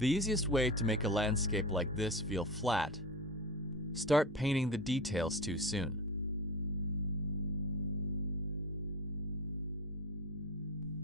The easiest way to make a landscape like this feel flat: start painting the details too soon.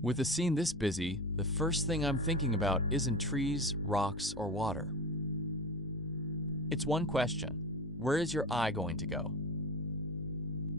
With a scene this busy, the first thing I'm thinking about isn't trees, rocks, or water. It's one question: where is your eye going to go?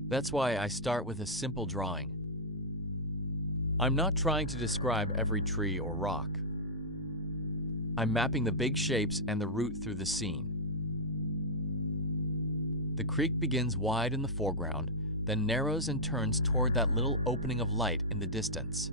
That's why I start with a simple drawing. I'm not trying to describe every tree or rock. I'm mapping the big shapes and the route through the scene. The creek begins wide in the foreground, then narrows and turns toward that little opening of light in the distance.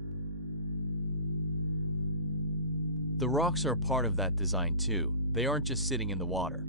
The rocks are a part of that design too. They aren't just sitting in the water.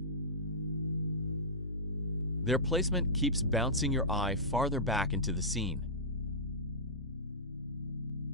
Their placement keeps bouncing your eye farther back into the scene.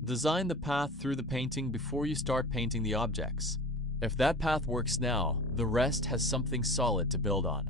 Design the path through the painting before you start painting the objects. If that path works now, the rest has something solid to build on.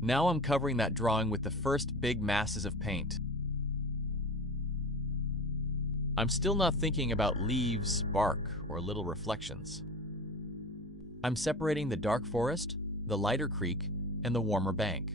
Now I'm covering that drawing with the first big masses of paint. I'm still not thinking about leaves, bark, or little reflections. I'm separating the dark forest, the lighter creek, and the warmer bank.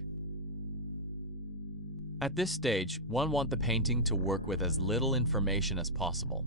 At this stage, one wants the painting to work with as little information as possible.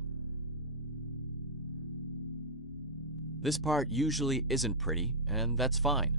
This part usually isn't pretty, and that's fine.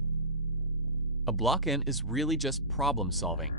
A block-in is really just problem solving.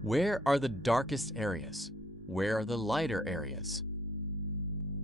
Where are the darkest areas? Where are the lighter areas?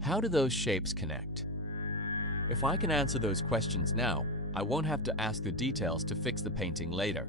How do those shapes connect? If I can answer those questions now, I won't have to ask the details to fix the painting later.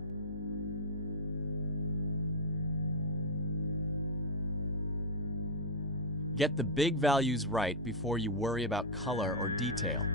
Get the big values right before you worry about color or detail.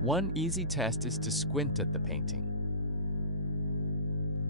One easy test is to squint at the painting.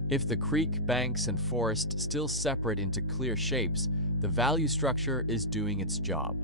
If the creek, banks, and forest still separate into clear shapes, the value structure is doing its job.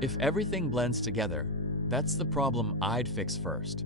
If everything blends together, that's the problem I'd fix first.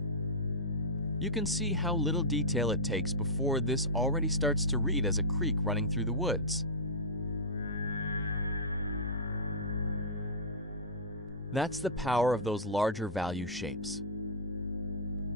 You can see how little detail it takes before this already starts to read as a creek running through the woods. That's the power of those larger value shapes.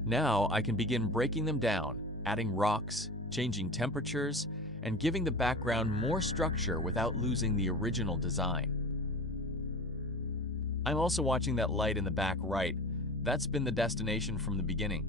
Now I can begin breaking them down, adding rocks, changing temperatures, and giving the background more structure without losing the original design. I'm also watching that light in the back right. That's been the destination from the beginning.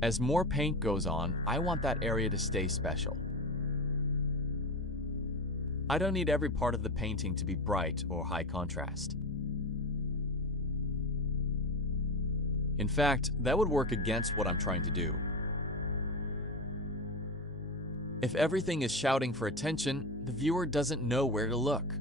As more paint goes on, I want that area to stay special. I don't need every part of the painting to be bright or high contrast. In fact, that would work against what I'm trying to do. If everything is shouting for attention, the viewer doesn't know where to look.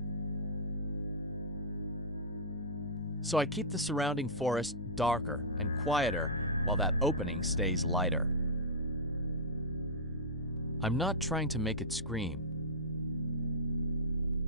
So I keep the surrounding forest darker and quieter while that opening stays lighter. I'm not trying to make it scream.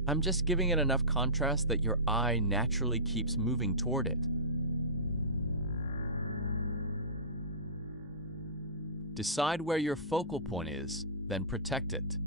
I'm just giving it enough contrast that your eye naturally keeps moving toward it. Decide where your focal point is, then protect it.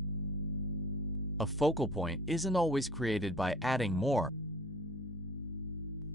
A focal point isn't always created by adding more.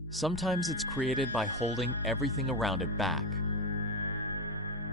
Sometimes it's created by holding everything around it back.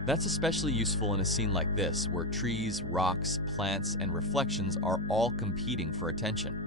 That's especially useful in a scene like this, where trees, rocks, plants, and reflections are all competing for attention.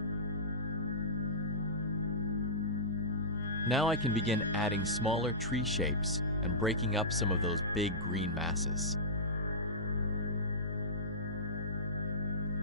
Now I can begin adding smaller tree shapes and breaking up some of those big green masses.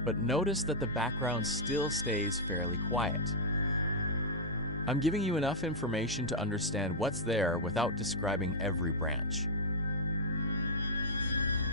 But notice that the background still stays fairly quiet. I'm giving you enough information to understand what's there without describing every branch.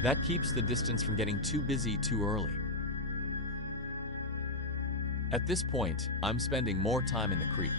That keeps the distance from getting too busy too early. At this point, I'm spending more time in the creek.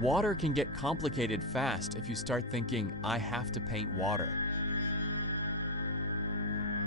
Water can get complicated fast if you start thinking, I have to paint water.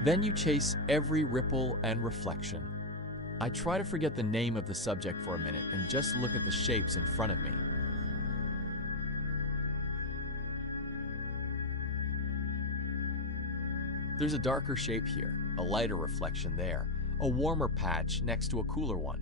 Then you chase every ripple and reflection. I try to forget the name of the subject for a minute and just look at the shapes in front of me. There's a darker shape here, a lighter reflection there, a warmer patch next to a cooler one.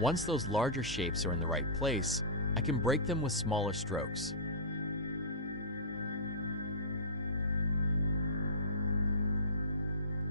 Once those larger shapes are in the right place, I can break them with smaller strokes.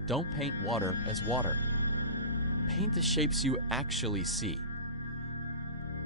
Don't paint water as water. Paint the shapes you actually see.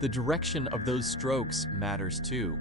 The direction of those strokes matters too.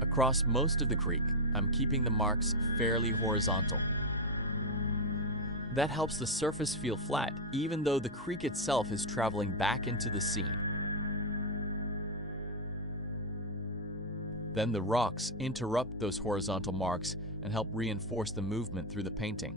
Across most of the creek, I'm keeping the marks fairly horizontal. That helps the surface feel flat, even though the creek itself is traveling back into the scene. Then the rocks interrupt those horizontal marks and help reinforce the movement through the painting.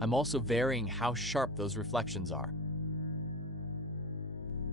I'm also varying how sharp those reflections are.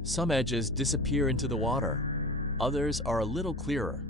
Some edges disappear into the water. Others are a little clearer.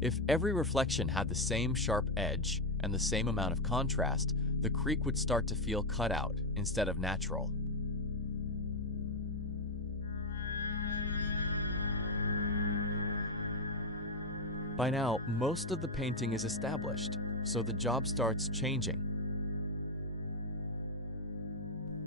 If every reflection had the same sharp edge and the same amount of contrast, the creek would start to feel cut out instead of natural. By now, most of the painting is established, so the job starts changing.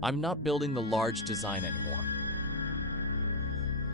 I'm not building the large design anymore.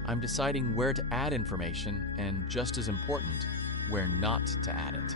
I'm deciding where to add information and, just as important, where not to add it.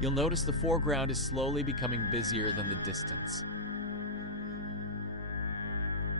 You'll notice the foreground is slowly becoming busier than the distance.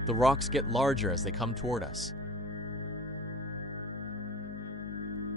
The rocks get larger as they come toward us.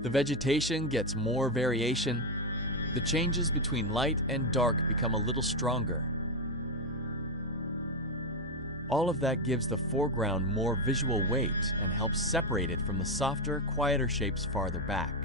The vegetation gets more variation. The changes between light and dark become a little stronger. All of that gives the foreground more visual weight and helps separate it from the softer, quieter shapes farther back.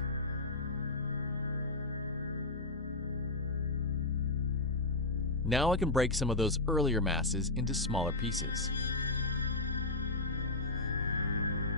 Now I can break some of those earlier masses into smaller pieces.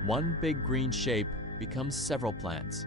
One big green shape becomes several plants.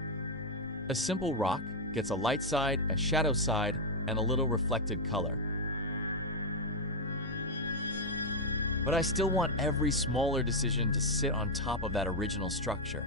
A simple rock gets a light side, a shadow side, and a little reflected color. But I still want every smaller decision to sit on top of that original structure.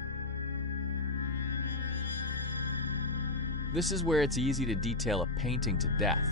This is where it's easy to detail a painting to death.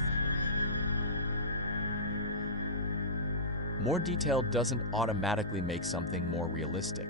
More detail doesn't automatically make something more realistic.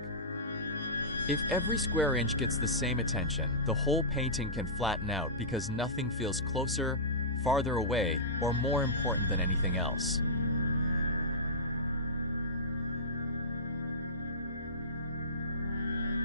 If every square inch gets the same attention, the whole painting can flatten out because nothing feels closer, farther away, or more important than anything else.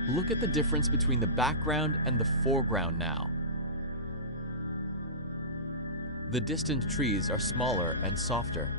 Look at the difference between the background and the foreground now. The distant trees are smaller and softer.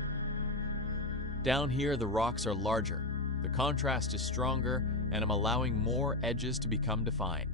Down here, the rocks are larger. The contrast is stronger, and I'm allowing more edges to become defined.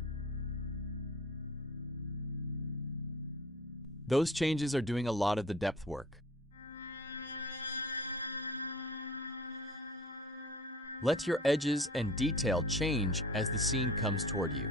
Those changes are doing a lot of the depth work. Let your edges and detail change as the scene comes toward you.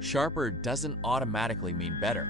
Sharper doesn't automatically mean better.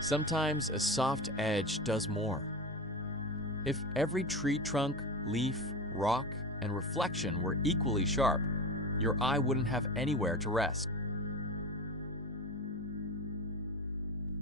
Sometimes a soft edge does more. If every tree trunk, leaf, rock, and reflection were equally sharp, your eye wouldn't have anywhere to rest.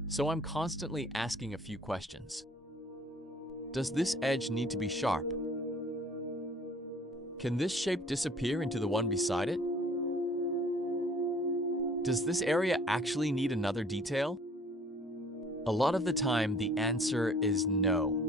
So I'm constantly asking a few questions. Does this edge need to be sharp? Can this shape disappear into the one beside it? Does this area actually need another detail? A lot of the time, the answer is no.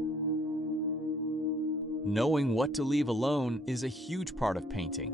Knowing what to leave alone is a huge part of painting.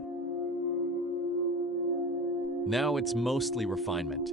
Now it's mostly refinement.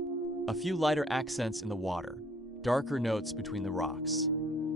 A few lighter accents in the water, darker notes between the rocks,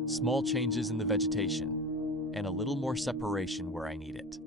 small changes in the vegetation, and a little more separation where I need it.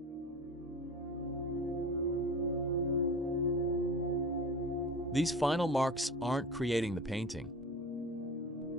These final marks aren't creating the painting.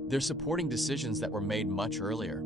They're supporting decisions that were made much earlier.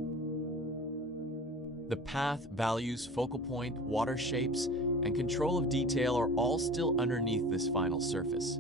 The path, values, focal point, water shapes, and control of detail are all still underneath this final surface.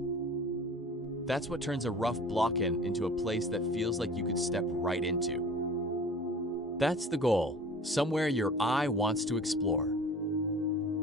That's what turns a rough block-in into a place that feels like you could step right into. That's the goal, somewhere your eye wants to explore.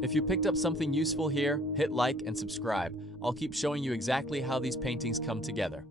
If you picked up something useful here, hit like and subscribe. I'll keep showing you exactly how these paintings come together.